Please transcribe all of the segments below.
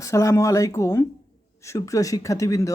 আসসালামু আলাইকুম সুপ্রিয় শিক্ষার্থীবৃন্দ,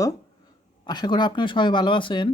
আশা করি আপনারা সবাই ভালো আছেন।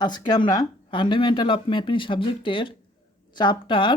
আজকে আমরা ফান্ডামেন্টাল অফ ম্যাথমেটিক্স সাবজেক্টের চ্যাপ্টার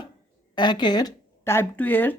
1-এর টাইপ 2 এর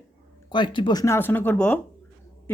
কয়েকটি প্রশ্ন আলোচনা করব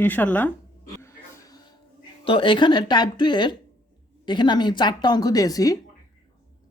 ইনশাল্লাহ। তো এখানে টাইপ 2 এর এখানে আমি 4টা অঙ্ক দিয়েছি।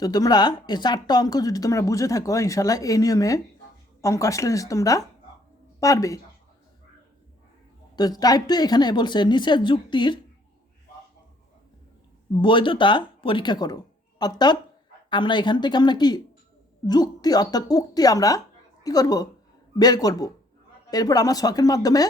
তো তোমরা এই 4টা অঙ্ক যদি তোমরা বুঝে থাকো ইনশাল্লাহ এই নিয়মে অঙ্ক আসলে তোমরা পারবে। তো টাইপ 2 এখানে বলছে নিচের যুক্তির বৈধতা পরীক্ষা করো। অর্থাৎ আমরা এখান থেকে আমরা কি যুক্তি অর্থাৎ উক্তি আমরা কি করব, বের করব। এরপর আমরা ছকের মাধ্যমে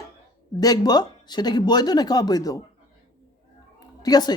দেখব সেটা কি বৈধ নাকি অবৈধ। ঠিক আছে,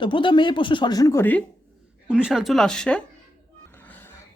তো প্রথমে এই প্রশ্ন সলিউশন করি। 19 সালে চলে আসছে।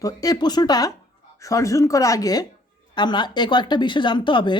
তো এই প্রশ্নটা সলিউশন করার আগে আমরা কয়েকটা বিষয় জানতে হবে।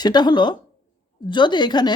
সেটা হলো, যদি এখানে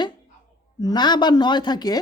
না বা নয় থাকে,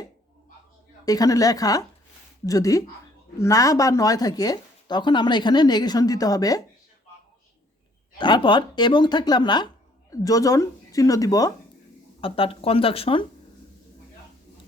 এখানে লেখা যদি না বা নয় থাকে তখন আমরা এখানে নেগেশন দিতে হবে। তারপর এবং থাকলে আমরা যোজন চিহ্ন দিব অর্থাৎ কনজাংশন,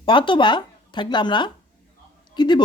অথবা থাকলে আমরা কি দিব,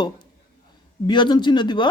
বিয়োজন চিহ্ন দিব।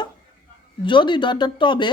যদি ডট ডট তবে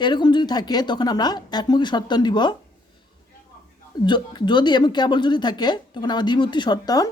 এরকম যদি থাকে তখন আমরা একমুখী শর্তন দিব। যদি এবং কেবল যদি থাকে তখন আমরা দ্বিমুখী শর্তন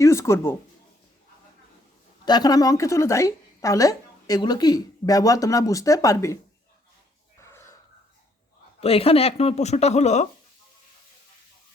ইউজ করব। তো এখন আমি অঙ্কে চলে যাই, তাহলে এগুলো কি ব্যবহার তোমরা বুঝতে পারবে। তো এখানে 1 নম্বর প্রশ্নটা হলো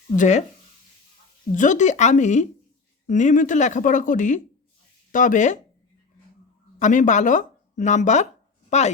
যে যদি আমি নিয়মিত লেখাপড়া করি তবে আমি ভালো নাম্বার পাই।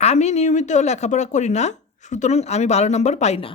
আমি নিয়মিত লেখাপড়া করি না, সুতরাং আমি ভালো নাম্বার পাই না।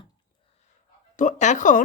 তো এখন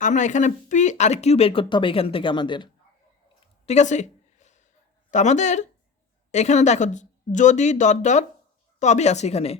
আমরা এখানে পি আর কিউ বের করতে হবে এখান থেকে আমাদের। ঠিক আছে, তো আমাদের এখানে দেখো যদি ডট ডট তবে আছে এখানে,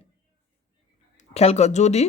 খেয়াল কর। যদি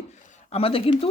আমাদের কিন্তু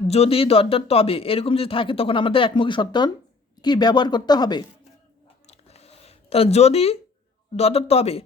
যদি ডট ডট তবে এরকম যদি থাকে তখন আমাদের একমুখী শর্তন কি ব্যবহার করতে হবে। তাহলে যদি ডট ডট তবে,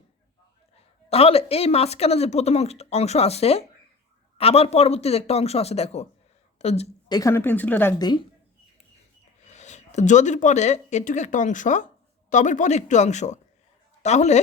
তাহলে এই মাঝখানে যে প্রথম অংশ আছে আবার পরবর্তী যে একটা অংশ আছে দেখো। তো এখানে পেন্সিলটা রাখ দিই। তো যদির পরে এটুকু একটা অংশ, তবের পরে একটু অংশ, তাহলে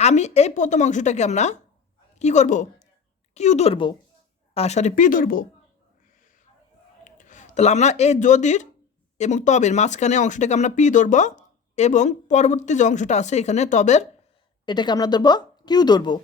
আমি এই প্রথম অংশটাকে আমরা কি করব, কিউ ধরবো, পি ধরবো। তাহলে আমরা এই যদির এবং তবের মাঝখানে অংশটাকে আমরা পি ধরবো, এবং পরবর্তী যে অংশটা আছে এখানে তবের, এটাকে আমরা ধরবো কিউ ধরবো।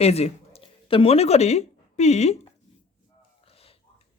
এই যে, তো মনে করি পি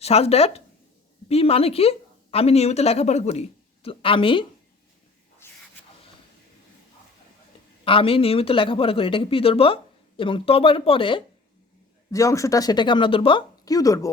সাজ ড্যাট, পি মানে কি, আমি নিয়মিত লেখাপড়া করি। আমি নিয়মিত লেখাপড়া করি, এটাকে পি ধরবো, এবং তবের পরে যে অংশটা সেটাকে আমরা ধরবো কিউ ধরবো।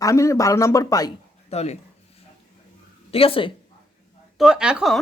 আমি 12 নম্বর পাই তাহলে। ঠিক আছে, তো এখন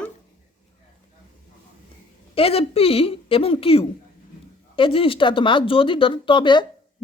এই যে পি এবং কিউ এই জিনিসটা তোমার যদি তবে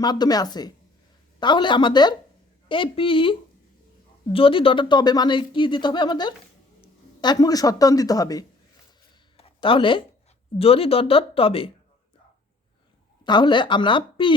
মাধ্যমে আসে, তাহলে আমাদের এই পি যদি ডটের তবে মানে কি দিতে হবে, আমাদের একমুখী শর্তন দিতে হবে। তাহলে যদি ডট ডট তবে, তাহলে আমরা পি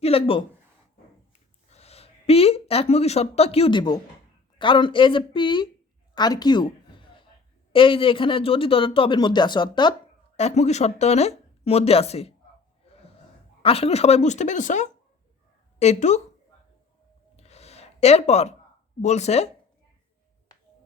কি লিখব, পি একমুখী শর্ত কিউ দিব। কারণ এই যে পি আর কিউ এই যে এখানে যদি ডট তবের মধ্যে আছে অর্থাৎ একমুখী শর্তনের মধ্যে আছে। আশা করি সবাই বুঝতে পেরেছ এইটুক। এরপর বলছে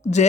যে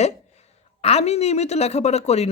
আমি নিয়মিত লেখাপড়া করি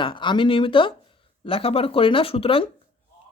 না, আমি নিয়মিত লেখাপড়া করি না, সুতরাং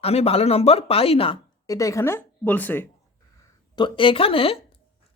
আমি ভালো নম্বর পাই না, এটা এখানে বলছে। তো এখানে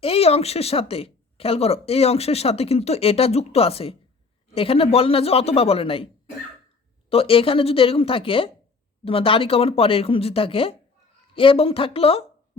এই অংশের সাথে খেয়াল করো, এই অংশের সাথে কিন্তু এটা যুক্ত আছে। এখানে বলে না যে অথবা বলে নাই। তো এখানে যদি এরকম থাকে, তোমার দাড়ি কমার পরে এরকম যদি থাকে এবং থাকলো,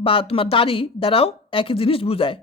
বা তোমার দাড়ি দ্বারাও একই জিনিস বোঝায়।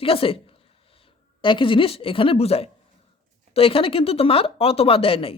ঠিক আছে, একই জিনিস এখানে বোঝায়। তো এখানে কিন্তু তোমার অথবা দেয় নাই,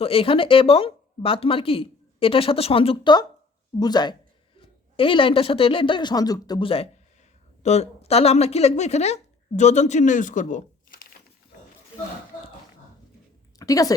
তো এখানে এবং বা তোমার কি এটার সাথে সংযুক্ত বোঝায়, এই লাইনটার সাথে এই লাইনটাকে সংযুক্ত বোঝায়। তো তাহলে আমরা কি লিখবো, এখানে যোজন চিহ্ন ইউজ করব। ঠিক আছে,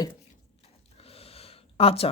আচ্ছা,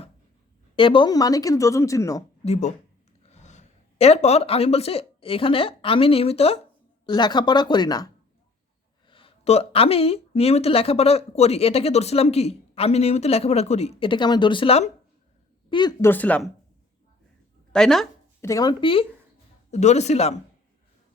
এবং মানে কিন্তু যোজন চিহ্ন দিব। এরপর আমি বলছি এখানে আমি নিয়মিত লেখাপড়া করি না। তো আমি নিয়মিত লেখাপড়া করি এটাকে ধরছিলাম কি, আমি নিয়মিত লেখাপড়া করি এটাকে আমি ধরছিলাম পি ধরছিলাম, তাই না? এটাকে আমরা পি ধরেছিলাম।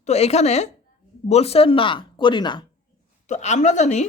তো এখানে বলছে না, করি না। তো আমরা জানি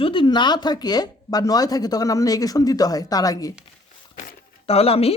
যদি না থাকে বা নয় থাকে তখন আমরা নেগেশন দিতে হয় তার আগে। তাহলে আমি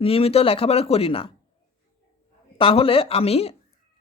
নিয়মিত লেখাপড়া করি না, তাহলে আমি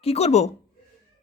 কি করব,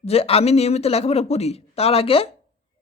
যে আমি নিয়মিত লেখাপড়া করি তার আগে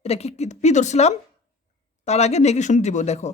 এটা কি পি ধরছিলাম, তার আগে নেগেশন দিব। দেখো,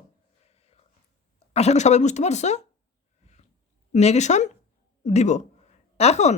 আশা করি সবাই বুঝতে পারছো, নেগেশন দিব। এখন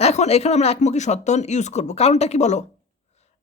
এখন এখানে আমরা একমুখী সত্তন ইউজ করব। কারণটা কি বলো,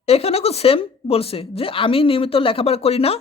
এখানেও সেম বলছে যে আমি নিয়মিত লেখাপড়া করি না,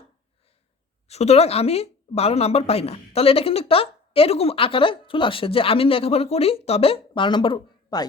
সুতরাং আমি 12 নাম্বার পাই না। তাহলে এটা কিন্তু একটা এরকম আকারে চলে আসছে যে আমি লেখাপড়া করি তবে 12 নাম্বার পাই।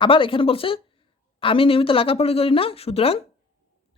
আবার এখানে বলছে আমি নিয়মিত লেখাপড়া করি না, সুতরাং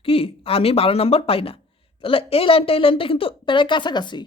কি আমি 12 নাম্বার পাই না। তাহলে এই লাইনটা কিন্তু প্রায় কাছাকাছি,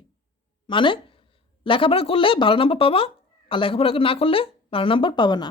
মানে লেখাপড়া করলে 12 নাম্বার পাবা আর লেখাপড়া না করলে 12 নাম্বার পাবা না,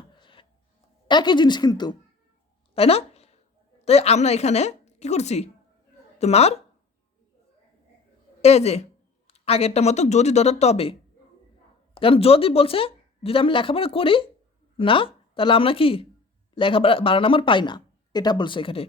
একই জিনিস কিন্তু, তাই না? তাই আমরা এখানে কি করছি, তোমার এই যে আগেরটা মতো যদি ধরার তবে, কারণ যদি বলছে যদি আমি লেখাপড়া করি না তাহলে আমরা কি লেখাপড়া 12 নাম্বার পাই না, এটা বলছে এখানে।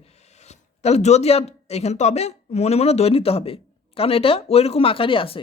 তাহলে যদি আর এখানে তবে মনে মনে ধরে নিতে হবে, কারণ এটা ওই রকম আকারই আছে,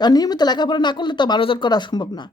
কারণ নিয়মিত লেখাপড়া না করলে তো 12,000 করা সম্ভব না।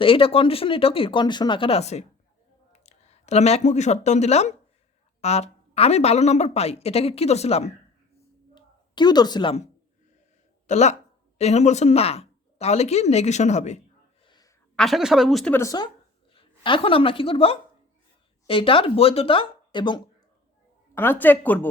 তো এইটা কন্ডিশন, এটাও কি কন্ডিশন আকারে আছে। তাহলে আমি একমুখী সত্যায়ন দিলাম। আর আমি 12 নাম্বার পাই এটাকে কি ধরছিলাম, কিউ ধরছিলাম। তাহলে এখানে বলছেন না, তাহলে কি নেগেশন হবে। আশা করি সবাই বুঝতে পেরেছ। এখন আমরা কি করব, এইটার বৈধতা এবং আমরা চেক করব।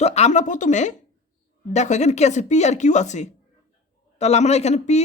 তো আমরা প্রথমে দেখো এখানে কি আছে, পি আর কিউ আছে। তাহলে আমরা এখানে পি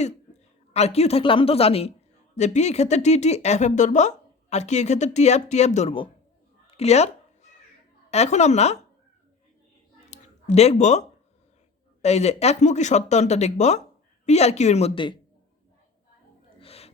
আর কিউ থাকলে আমরা তো জানি যে পি এর ক্ষেত্রে টি টি এফ এফ ধরবো আর কিউ এর ক্ষেত্রে টি এফ ধরবো। ক্লিয়ার? এখন আমরা দেখব এই যে একমুখী সত্যায়নটা দেখব পি আর কিউ এর মধ্যে।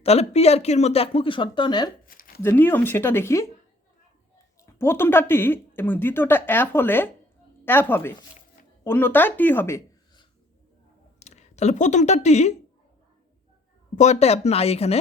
তাহলে পি আর কিউর মধ্যে একমুখী সত্যায়নের যে নিয়ম সেটা দেখি। প্রথমটা টি এবং দ্বিতীয়টা এফ হলে এফ হবে, অন্যটায় টি হবে। তাহলে প্রথমটা টি পরেরটা অ্যাপ নাই, এখানে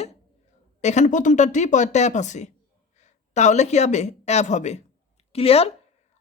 এখানে প্রথমটা টি পরেরটা অ্যাপ আছে, তাহলে কি হবে, অ্যাপ হবে। ক্লিয়ার?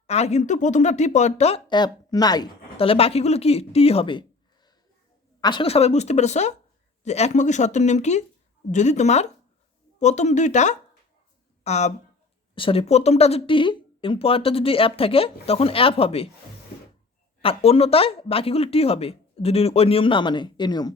আর কিন্তু প্রথমটা টি পরেরটা অ্যাপ নাই, তাহলে বাকিগুলো কি টি হবে। আশা করি সবাই বুঝতে পেরেছ যে একমুখী সত্যের নিয়ম কি, যদি তোমার প্রথম দুইটা প্রথমটা যদি টি এবং পরেরটা যদি অ্যাপ থাকে তখন অ্যাপ হবে, আর অন্যটায় বাকিগুলো টি হবে যদি ওই নিয়ম না মানে এই নিয়ম।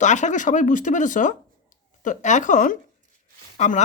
তো আশা করি সবাই বুঝতে পেরেছ। তো এখন আমরা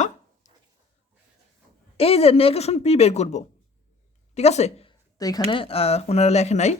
এই যে নেগেশন পি বের করব, ঠিক আছে? তো এখানে ওনারা লেখে নাই,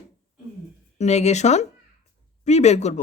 নেগেশন পি বের করব,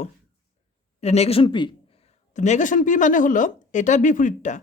এটা নেগেশন পি। তো নেগেশন পি মানে হলো এটার বিপরীতটা।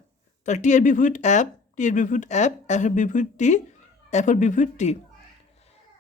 তো টি এর বিপরীত অ্যাপ, টি এর বিপরীত অ্যাপ, এফ এর বিপরীত টি, এফ এর বিপরীত টি।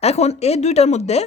এখন এই দুইটার মধ্যে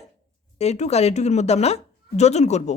এইটুক আর এইটুকের মধ্যে আমরা যোজন করব,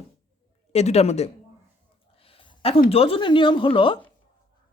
এই দুইটার মধ্যে। এখন যোজনের নিয়ম হলো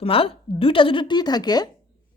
তোমার দুইটা যদি টি থাকে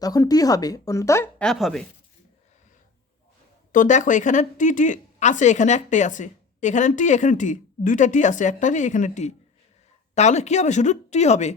তখন টি হবে, অন্যথায় অ্যাপ হবে। তো দেখো এখানে টি টি আছে, এখানে একটাই আছে, এখানে টি এখানে টি, দুইটা টি আছে, একটা টি এখানে টি, তাহলে কী হবে, শুধু টি হবে।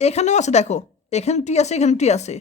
এখানেও আছে, দেখো এখানে টি আছে এখানে টি আছে,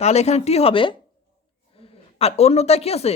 তাহলে এখানে টি হবে। আর অন্যটায় কী আছে,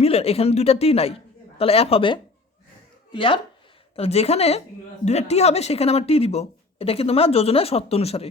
মিলের এখানে দুইটা টি নাই, তাহলে অ্যাপ হবে। ক্লিয়ার? তাহলে যেখানে দুইটা টি হবে সেখানে আমরা টি দিব, এটা কিন্তু আমার যোজনের শর্ত অনুসারে।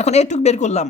এখন এইটুক বের করলাম।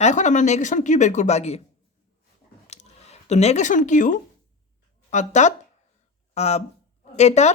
এখন আমরা নেগেশন কিউ বের করবো আগে। তো নেগেশন কিউ অর্থাৎ এটার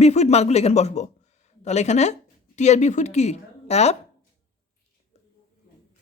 বিপরীত মানগুলো এখানে বসবো। তাহলে এখানে টি এর বিপরীত কি, অ্যাপ,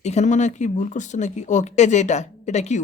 এখানে মানে কি ভুল করছে নাকি, ও এই যে এটা কিউ।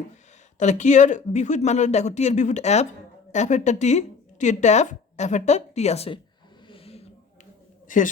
তাহলে কিউ এর বিপরীত মানে দেখো টি এর বিপরীত অ্যাপ, অ্যাপ এরটা টি, টি এরটা অ্যাপ, অ্যাপ এরটা টি আছে, শেষ।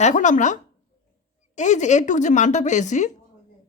এখন আমরা এই যে এইটুক যে মানটা পেয়েছি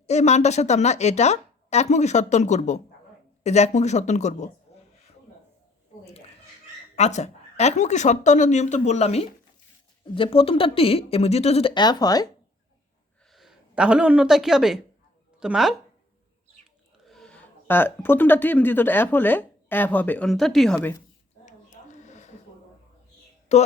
এই মানটার সাথে আমরা এটা একমুখী সত্যায়ন করব, এই যে একমুখী সত্যায়ন করব। আচ্ছা, একমুখী সত্যায়নের নিয়ম তো বললামই, যে প্রথমটা টি এবং দ্বিতীয় যদি এফ হয় তাহলে অন্যটা কী হবে তোমার, প্রথমটা টি এবং দ্বিতীয়টা এফ হলে এফ হবে, অন্যটা টি হবে। তো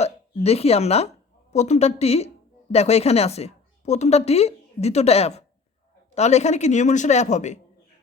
দেখি আমরা প্রথমটা টি, দেখো এখানে আছে প্রথমটা টি দ্বিতীয়টা এফ, তাহলে এখানে কি নিয়ম অনুসারে এফ হবে,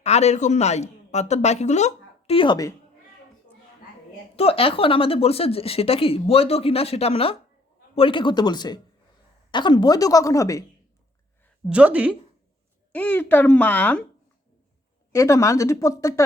আর এরকম নাই, অর্থাৎ বাকিগুলো টি হবে। তো এখন আমাদের বলছে যে সেটা কি বৈধ কি না সেটা আমরা পরীক্ষা করতে বলছে। এখন বৈধ কখন হবে, যদি এইটার মান, এটা মান যদি প্রত্যেকটা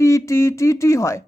টি টি টি টি হয়,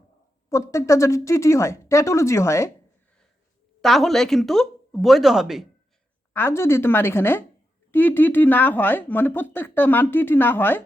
প্রত্যেকটা যদি টি টি হয়, ট্যাটোলজি হয়, তাহলে কিন্তু বৈধ হবে। আর যদি তোমার এখানে টি টি টি না হয়, মানে প্রত্যেকটা মান টি টি না হয়,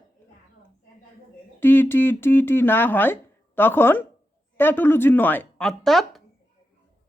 টি টি টি টি না হয়, তখন ট্যাটোলজি নয়, অর্থাৎ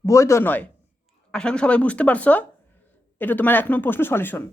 বৈধ নয়। আশা করি সবাই বুঝতে পারছো। এটা তোমার 1 নম্বর প্রশ্ন সলিউশন।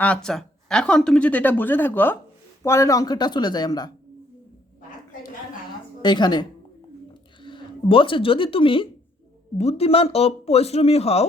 আচ্ছা, এখন তুমি যদি এটা বুঝে থাকো, পরের অঙ্কটা চলে যাই আমরা। এখানে বলছে যদি তুমি বুদ্ধিমান ও পরিশ্রমী হও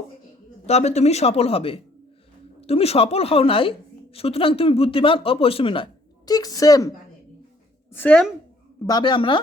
তবে তুমি সফল হবে, তুমি সফল হও নাই, সুতরাং তুমি বুদ্ধিমান ও পরিশ্রমী নয়। ঠিক সেম ভাবে আমরা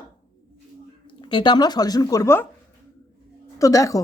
এটা আমরা সলিউশন করব। তো দেখো,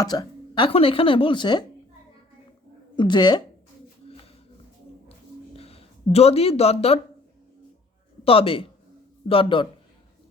আচ্ছা এখন এখানে বলছে যে যদি ডট ডট তবে ডট ডট,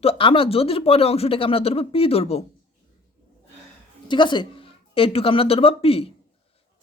তো আমরা যদির পরে অংশটাকে আমরা ধরবো পি ধরবো, ঠিক আছে, এইটুকু আমরা ধরবো পি,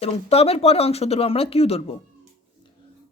এবং তবের পরে অংশ ধরবো আমরা কিউ ধরবো।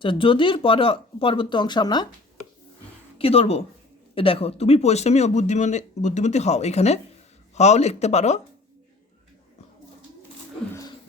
তো যদির পরে পরবর্তী অংশ আমরা কি ধরবো, এ দেখো তুমি পরিশ্রমী ও বুদ্ধিমতী হও, এখানে হও লিখতে পারো,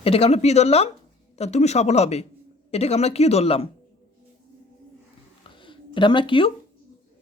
এটাকে আমরা পি ধরলাম, তা তুমি সফল হবে, এটাকে আমরা কিউ ধরলাম, এটা আমরা কিউ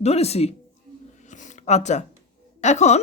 ধরেছি। আচ্ছা এখন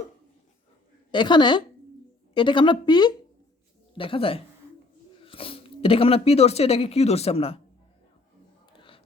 এখানে এটাকে আমরা পি, দেখা যায় এটাকে আমরা পি ধরছি, এটাকে কিউ ধরছি আমরা।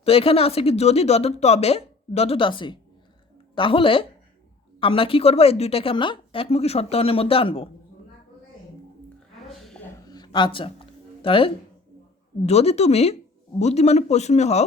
তো এখানে আছে কি যদি ডট তবে ডট আছে, তাহলে আমরা কি করব, এই দুইটাকে আমরা একমুখী সত্যায়নের মধ্যে আনবো। আচ্ছা তাহলে যদি তুমি বুদ্ধিমান পরিশ্রমী হও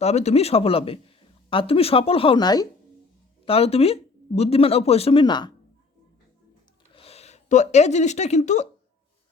তবে তুমি সফল হবে, আর তুমি সফল হও নাই, তাহলে তুমি বুদ্ধিমান ও পরিশ্রমী না। তো এই জিনিসটা কিন্তু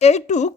এইটুক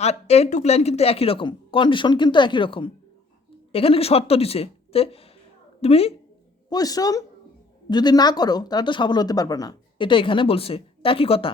আর এইটুক লাইন কিন্তু একই রকম, কন্ডিশন কিন্তু একই রকম। এখানে কি শর্ত দিছে যে তুমি পরিশ্রম যদি না করো তাহলে তো সফল হতে পারবে না, এটা এখানে বলছে একই কথা।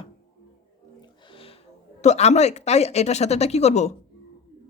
তো আমরা তাই এটার সাথে এটা কী করবো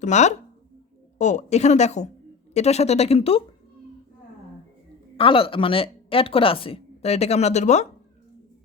তোমার, ও এখানে দেখো এটার সাথে এটা কিন্তু আলাদা মানে অ্যাড করা আছে, তাই এটাকে আমরা ধরবো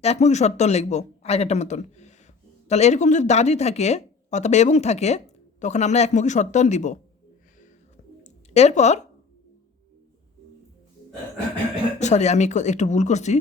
একমুখী সত্যায়ন লিখবো আগেরটার মতন। তাহলে এরকম যদি দাঁড়িয়ে থাকে অথবা এবং থাকে তখন আমরা একমুখী সত্যায়ন দিব। এরপর সরি আমি একটু ভুল করছি,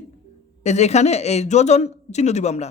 এই যে এখানে এই যোজন চিহ্ন দিব আমরা।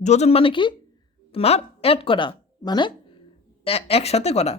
যোজন মানে কি তোমার অ্যাড করা, মানে একসাথে করা।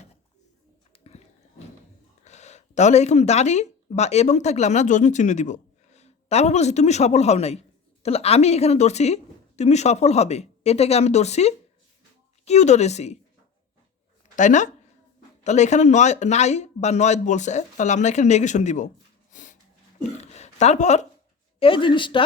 তাহলে এরকম দাড়ি বা এবং থাকলে আমরা যোজন চিহ্ন দিব। তারপর বলছি তুমি সফল হও নাই, তাহলে আমি এখানে ধরছি তুমি সফল হবে, এটাকে আমি ধরছি কিউ ধরেছি, তাই না? তাহলে এখানে নয় নাই বা নয় বলছে, তাহলে আমরা এখানে নেগেশন দিব। তারপর এই জিনিসটা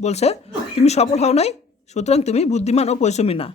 বলছে তুমি সফল হও নাই, সুতরাং তুমি বুদ্ধিমান ও পরিশ্রমী না।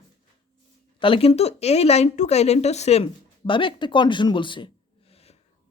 তাহলে কিন্তু এই লাইনটুক এই লাইনটা সেমভাবে একটা কন্ডিশন বলছে।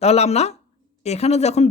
তাহলে আমরা এখানে যখন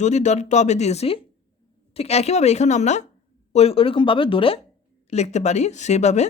যদি টবে দিয়েছি ঠিক একইভাবে এখানে আমরা ওইরকমভাবে ধরে লিখতে পারি, সেভাবে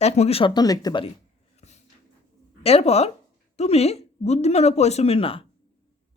একমুখী সত্যায়ন লিখতে পারি। এরপর তুমি বুদ্ধিমান ও পরিশ্রমী না,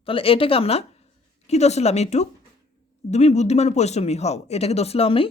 তাহলে এটাকে আমরা কী ধরছিলাম, এইটুক তুমি বুদ্ধিমান ও পরিশ্রমী হও, এটাকে ধরছিলাম আমি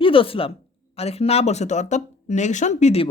পি ধরছিলাম, আর এখানে না বলছে তো অর্থাৎ নেগেশন পি দিব।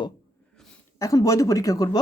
এখন বৈধ পরীক্ষা করব।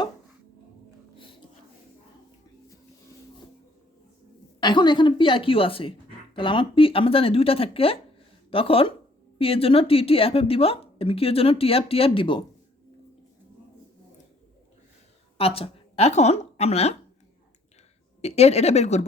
এখন এখানে পি আর কিউ আছে, তাহলে আমার পি আমরা জানি দুইটা থাকে, তখন পি এর জন্য টি টি এফ এফ দিব এবং কিউ এর জন্য টি এফ দিব। আচ্ছা এখন আমরা এটা বের করব,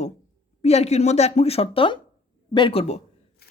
পি আর কিউর মধ্যে একমুখী সত্যায়ন বের করব।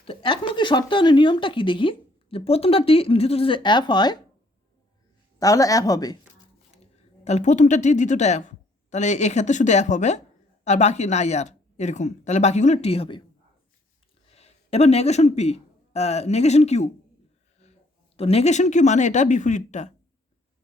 তো একমুখী শর্তায়নের নিয়মটা কি দেখি, যে প্রথমটা টি দ্বিতীয়টা যে এফ হয় তাহলে এফ হবে, তাহলে প্রথমটা টি দ্বিতীয়টা এফ, তাহলে এক্ষেত্রে শুধু এফ হবে আর বাকি নাই আর এরকম, তাহলে বাকিগুলো টি হবে। এবার নেগেশন পি, নেগেশন কিউ, তো নেগেশন কিউ মানে এটা বিপরীতটা,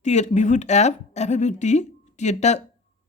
টি এর বিপরীত এফ, এফ এর বিপরীত টি, টি এরটা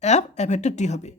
এফ, এফ এরটা টি হবে।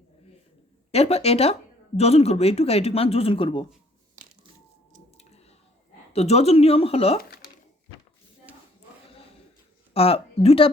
এরপর এটা যোজন করবো, এইটুকু এইটুকু মান যোজন করব। তো যোজন নিয়ম হলো দুইটা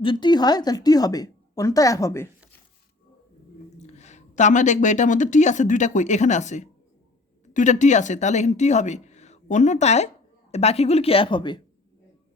যদি টি হয় তাহলে টি হবে, অন্যটা এফ হবে। তো আমরা দেখবো এটার মধ্যে টি আছে দুইটা, কই এখানে আছে দুইটা টি আছে, তাহলে এখানে টি হবে, অন্যটায় বাকিগুলো কি এফ হবে,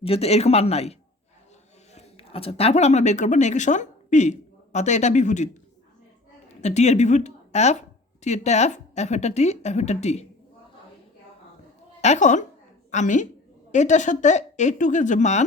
যেহেতু এরকম আর নাই। আচ্ছা, তারপর আমরা বের করবো নেগেশন পি, অর্থাৎ এটা বিপরীত, টি এর বিপরীত এফ, টি এরটা এফ, এফ এরটা টি, এফ এরটা টি। এখন আমি এটার সাথে এইটুকের যে মান,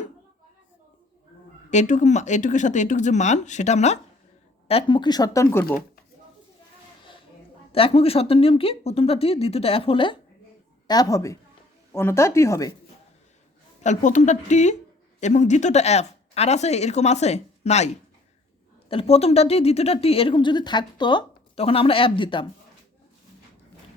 এইটুকের সাথে এইটুকু যে মান, সেটা আমরা একমুখী শর্তায়ন করব। তো একমুখী শর্তায়ন নিয়ম কি, প্রথমটা টি দ্বিতীয়টা এফ হলে এফ হবে, অন্যটা টি হবে। তাহলে প্রথমটা টি এবং দ্বিতীয়টা এফ আর আছে, এরকম আছে নাই, তাহলে প্রথমটা টি দ্বিতীয়টা টি এরকম যদি থাকতো তখন আমরা এফ দিতাম,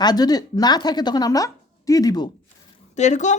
আর যদি না থাকে তখন আমরা টি দিব। তো এরকম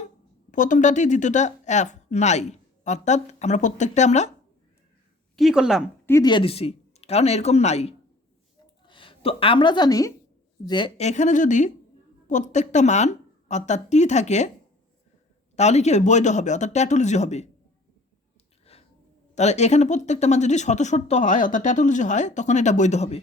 প্রথমটা টি দ্বিতীয়টা এফ নাই, অর্থাৎ আমরা প্রত্যেকটা আমরা কি করলাম, টি দিয়ে দিছি, কারণ এরকম নাই। তো আমরা জানি যে এখানে যদি প্রত্যেকটা মান অর্থাৎ টি থাকে তাহলে কি হবে, বৈধ হবে, অর্থাৎ ট্যাটোলজি হবে। তাহলে এখানে প্রত্যেকটা মান যদি শত হয় অর্থাৎ ট্যাটোলজি হয় তখন এটা বৈধ হবে,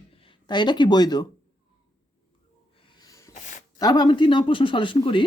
তাই এটা কি বৈধ। তারপর আমি 3 নম্বর প্রশ্ন সলিউশন করি।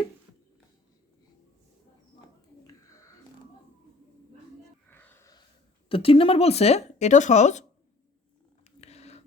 তো 3 নম্বর বলছে, এটা সহজ,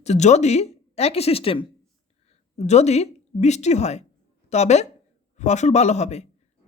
যে যদি একই সিস্টেম, যদি বৃষ্টি হয় তবে ফসল ভালো হবে,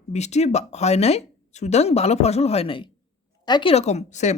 বৃষ্টি হয় নাই সুতরাং ভালো ফসল হয় নাই, একই রকম সেম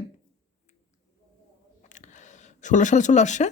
16 সালে চলে আসছে।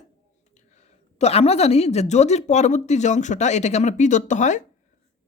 তো আমরা জানি যে যদির পরবর্তী যে অংশটা এটাকে আমরা পি ধরতে হয়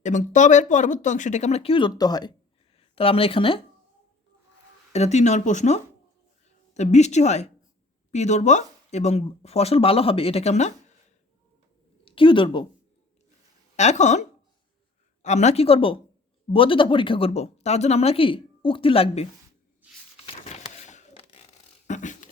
এবং তবের পরবর্তী অংশটাকে আমরা কিউ ধরতে হয়। তাহলে আমরা এখানে এটা 3 নম্বর প্রশ্ন, তো বৃষ্টি হয় পি ধরবো এবং ফসল ভালো হবে এটাকে আমরা কিউ ধরবো। এখন আমরা কি করব, বৈধতা পরীক্ষা করব, তার জন্য আমরা কি উক্তি লাগবে।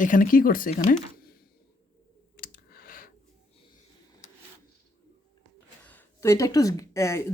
এখানে কি করছে, এখানে তো এটা একটু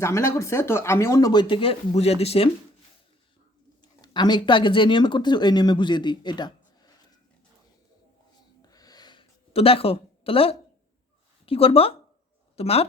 ঝামেলা করছে, তো আমি অন্য বই থেকে বুঝিয়ে দিই সেম, আমি একটু আগে যে নিয়মে করতেছি ওই নিয়মে বুঝিয়ে দিই এটা। তো দেখো তাহলে কি করব, তোমার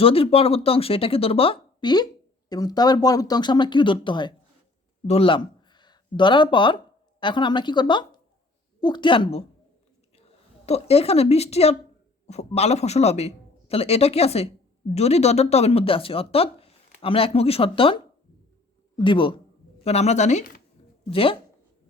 যদির পরবর্তী অংশ এটাকে ধরবো পি এবং তবের পরবর্তী অংশ আমরা কিউ ধরতে হয়, ধরলাম, ধরার পর এখন আমরা কি করব, উক্তি আনবো। তো এখানে বৃষ্টি আর ভালো ফসল হবে, তাহলে এটা কি আছে, যদি ডট টবের মধ্যে আছে, অর্থাৎ আমরা একমুখী শর্তায়ন দিব, কারণ আমরা জানি যে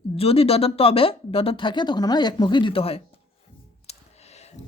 যদি ডট টবে ডট থাকে তখন আমরা একমুখী দিতে হয়।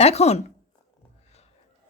এখন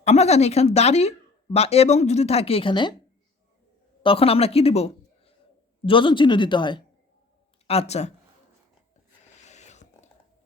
আমরা জানি এখানে দাড়ি বা এবং যদি থাকে এখানে তখন আমরা কি দিব, যোজন চিহ্ন দিতে হয়। আচ্ছা,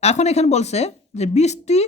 এখন এখানে বলছে যে বৃষ্টি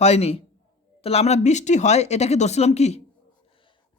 হয়নি, তাহলে আমরা বৃষ্টি হয় এটাকে ধরছিলাম কি,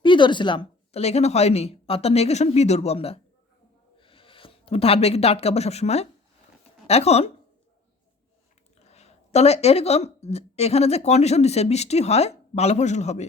পি ধরেছিলাম, তাহলে এখানে হয়নি অর্থাৎ নেগেশন পি ধরবো আমরা, থার্ড ব্রেকেটটা আটকাবো সবসময়। এখন তাহলে এরকম এখানে যে কন্ডিশন দিছে, বৃষ্টি হয় ভালো ফসল হবে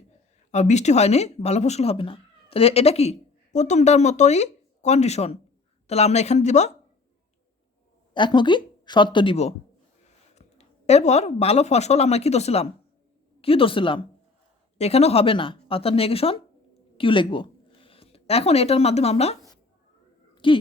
আর বৃষ্টি হয়নি ভালো ফসল হবে না, তাহলে এটা কি প্রথমটার মতোই কন্ডিশন, তাহলে আমরা এখানে দিব একমুখী শর্ত দিব। এরপর ভালো ফসল আমরা কি ধরছিলাম, কিউ ধরছিলাম, এখানে হবে না অর্থাৎ নেগেশন কিউ লিখব। এখন এটার মাধ্যমে আমরা কি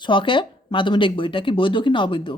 ছকের মাধ্যমে দেখবো এটা কি বৈধ কি না অবৈধ।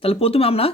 তাহলে প্রথমে আমরা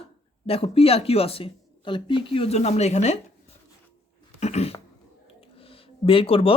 দেখো পি আর কিউ আছে, তাহলে পি কিউর জন্য আমরা এখানে বের করব,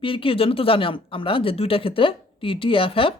পি কিউর জন্য তো জানি আমরা যে দুইটা ক্ষেত্রে T T F F,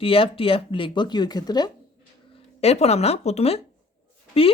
T F T F লিখবো কিউর ক্ষেত্রে। এরপর আমরা প্রথমে পি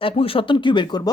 একমুখী শর্তায়ন কিউ বের করব।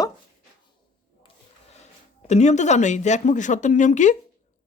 তো নিয়ম তো জানোই যে একমুখী শর্তের নিয়ম কি,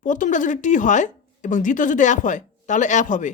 প্রথমটা যদি টি হয় এবং দ্বিতীয় যদি এফ হয় তাহলে এফ হবে,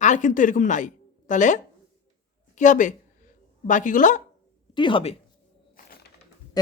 আর কিন্তু এরকম নাই, তাহলে কী হবে, বাকিগুলো টি হবে।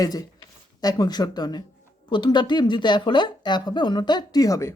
এই যে একমুখী শর্ত মানে প্রথমটা টি দ্বিতীয় এফ হলে এফ হবে, অন্যটা টি হবে।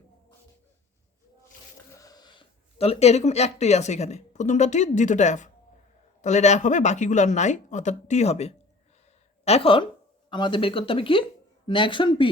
তাহলে এরকম একটাই আছে এখানে, প্রথমটা টি দ্বিতীয়টা এফ, তাহলে এটা এফ হবে, বাকিগুলো আর নাই, অর্থাৎ টি হবে। এখন আমাদের বের করতে হবে কি, নেগেশন পি।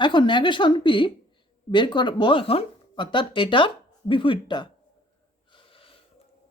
এখন নেগেশন পি বের করবো এখন, অর্থাৎ এটার বিপরীতটা।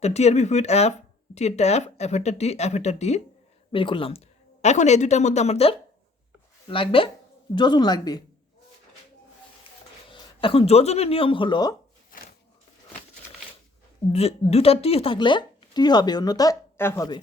তো টি এর বিপরীত এফ, টি এরটা এফ, এফ এরটা টি, এফ এরটা টি বের করলাম। এখন এই দুইটার মধ্যে আমাদের লাগবে যোজন লাগবে। এখন যোজনের নিয়ম হলো দুইটা টি থাকলে টি হবে, অন্যথায় এফ হবে।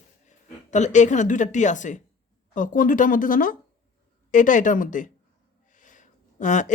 তাহলে এখানে দুইটা টি আছে, ও কোন দুইটার মধ্যে জানো, এটার মধ্যে।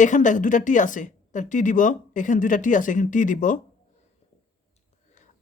এখানে দেখো দুইটা টি আছে, তাহলে টি দিব, এখানে দুইটা টি আছে, এখানে টি দিব,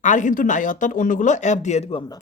আর কিন্তু নাই, অর্থাৎ অন্যগুলো এফ দিয়ে দিব আমরা।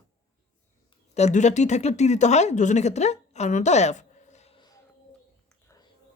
তাহলে দুইটা টি থাকলে টি দিতে হয় যোজনের ক্ষেত্রে, আর অন্যটা এফ।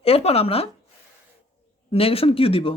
এরপর আমরা নেগেশন কিউ দিব।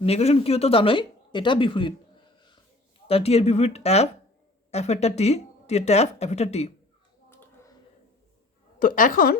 নেগেশন কিউ তো জানোই, এটা বিপরীত, তা টি এর বিপরীত এফ, এফ এরটা টি, টি এরটা এফ, এফ এরটা টি। তো এখন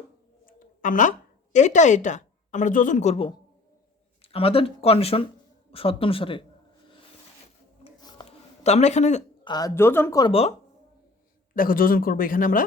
আমরা এটা আমরা যোজন করব আমাদের কন্ডিশন শর্ত অনুসারে। তো আমরা এখানে যোজন করব, দেখো যোজন করব এখানে আমরা,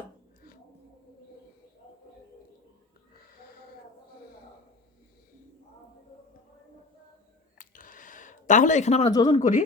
তাহলে এখানে আমরা যোজন করি।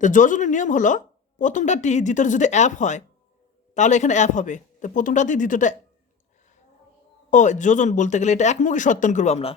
তো যোজনের নিয়ম হলো প্রথমটা টি দ্বিতীয়টা যদি এফ হয় তাহলে এখানে এফ হবে, তো প্রথমটা টি দ্বিতীয়টা, ও যোজন বলতে গেলে এটা একমুখী শর্তন করবো আমরা,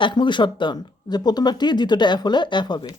একমুখী শর্তন, যে প্রথমটা টি দ্বিতীয়টা এফ হলে এফ হবে।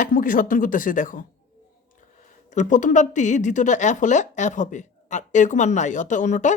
একমুখী শর্তন করতেছি দেখো, তাহলে প্রথমটা টি দ্বিতীয়টা এফ হলে এফ হবে, আর এরকম আর নাই, অর্থাৎ অন্যটা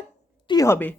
টি হবে।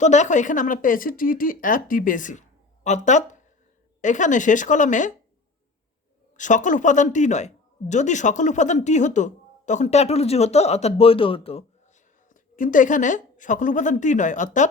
তো দেখো এখানে আমরা পেয়েছি টি টি এফ টি পেয়েছি, অর্থাৎ এখানে শেষ কলামে সকল উপাদান টি নয়, যদি সকল উপাদান টি হতো তখন ট্যাটোলজি হতো, অর্থাৎ বৈধ হতো, কিন্তু এখানে সকল উপাদান টি নয়, অর্থাৎ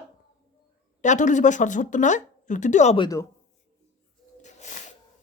ট্যাটোলজি বা শর্ত শর্ত নয়, যুক্তিটি অবৈধ।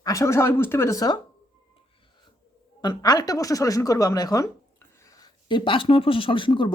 আশা করি সবাই বুঝতে পেরেছ। আরেকটা প্রশ্ন সলিউশন করবো আমরা এখন, এই 5 নম্বর প্রশ্ন সলিউশন করব,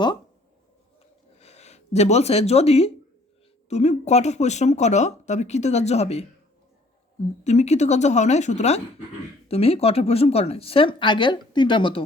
যে বলছে যদি তুমি কঠোর পরিশ্রম করো তবে কৃতকার্য হবে, তুমি কৃতকার্য হও নাই, সুতরাং তুমি কঠোর পরিশ্রম করো নাই, সেম আগের তিনটার মতো।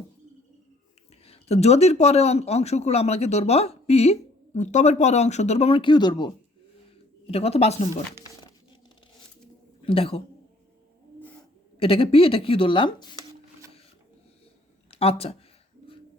তো যদির পরে অংশগুলো আমাকে ধরবো পি, তবের পরে অংশ ধরবো আমরা কিউ ধরবো। এটা কত, 5 নম্বর। দেখো এটাকে পি, এটা কিউ ধরলাম। আচ্ছা,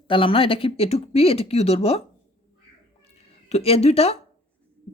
তাহলে আমরা এটা কি এটুক পি, এটা কিউ ধরবো। তো এ দুইটা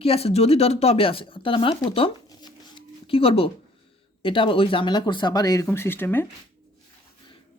কি আছে, যদি ধরে তবে আছে, অর্থাৎ আমরা প্রথম কি করব, এটা আবার ওই ঝামেলা করছে আবার এইরকম সিস্টেমে,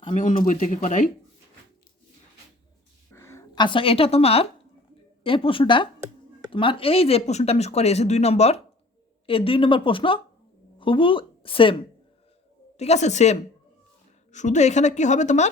আমি অন্য বই থেকে করাই। আচ্ছা, এটা তোমার এই প্রশ্নটা, তোমার এই যে প্রশ্নটা আমি করিয়েছি 2 নম্বর, এই 2 নম্বর প্রশ্ন হুবু সেম, ঠিক আছে, সেম। শুধু এখানে কি হবে, তোমার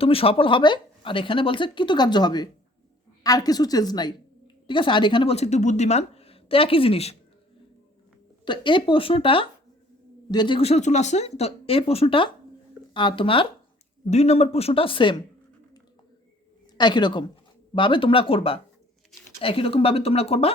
তুমি সফল হবে, আর এখানে বলছে কৃতকার্য হবে, আর কিছু চেঞ্জ নাই, ঠিক আছে। আর এখানে বলছে একটু বুদ্ধিমান, তো একই জিনিস। তো এই প্রশ্নটা 2021 সালে চলে আসছে, তো এই প্রশ্নটা আর তোমার 2 নম্বর প্রশ্নটা সেম, একই রকমভাবে তোমরা করবা, একই রকমভাবে তোমরা করবা,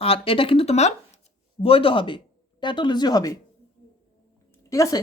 আর এটা কিন্তু তোমার বৈধ হবে, ট্যাটোলজি হবে, ঠিক আছে।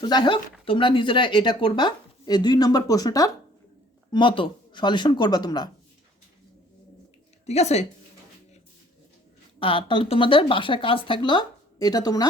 তো যাই হোক, তোমরা নিজেরা এটা করবা, এই 2 নম্বর প্রশ্নটার মতো সলিউশন করবা তোমরা, ঠিক আছে। আর তাহলে তোমাদের বাসায় কাজ থাকলো, এটা তোমরা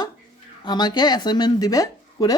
আমাকে অ্যাসাইনমেন্ট দিবে করে,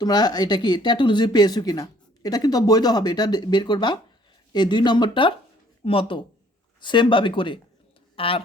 তোমরা এটা কি ট্যাটোলজি পেয়েছো কি না, এটা কিন্তু বৈধ হবে, এটা বের করবা এই 2 নম্বরটার মতো সেমভাবে করে। আর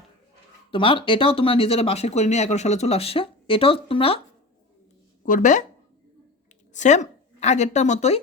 তোমার এটাও তোমরা নিজেরা বাসায় করে নিয়ে 11 সালে চলে আসছে, এটাও তোমরা করবে সেম আগেরটার মতোই।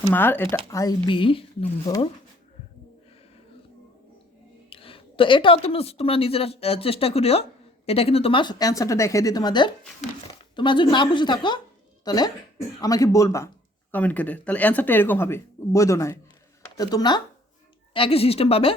তোমার এটা আইবি নম্বর, তো এটাও তোমরা নিজেরা চেষ্টা করিও, এটা কিন্তু তোমার অ্যান্সারটা দেখিয়ে দিই তোমাদের। তোমরা যদি না বুঝে থাকো তাহলে আমাকে বলবা। কমেন্ট করে, তাহলে অ্যান্সারটা এরকম হবে, বৈধ নয়। তো তোমরা একই সিস্টেমভাবে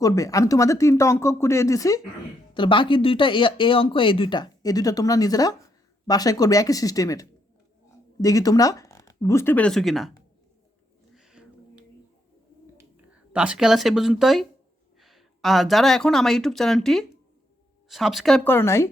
করবে। আমি তোমাদের 3টা অঙ্ক করিয়ে দিছি, তাহলে বাকি 2টা এই অঙ্ক এই দুইটা তোমরা নিজেরা বাসায় করবে একই সিস্টেমের। দেখি তোমরা বুঝতে পেরেছো কি না। তো আজকে ক্লাস এই পর্যন্তই। আর যারা এখন আমার ইউটিউব চ্যানেলটি সাবস্ক্রাইব করো নাই,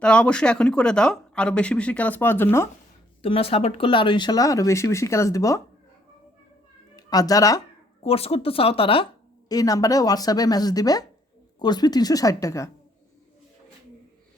তারা অবশ্যই এখনই করে দাও। আরও বেশি বেশি ক্লাস পাওয়ার জন্য তোমরা সাপোর্ট করলে আরও ইনশাল্লাহ আরও বেশি বেশি ক্লাস দিব। আর যারা কোর্স করতে চাও তারা এই নাম্বারে হোয়াটসঅ্যাপে মেসেজ দিবে, কোর্স ফি 360 টাকা।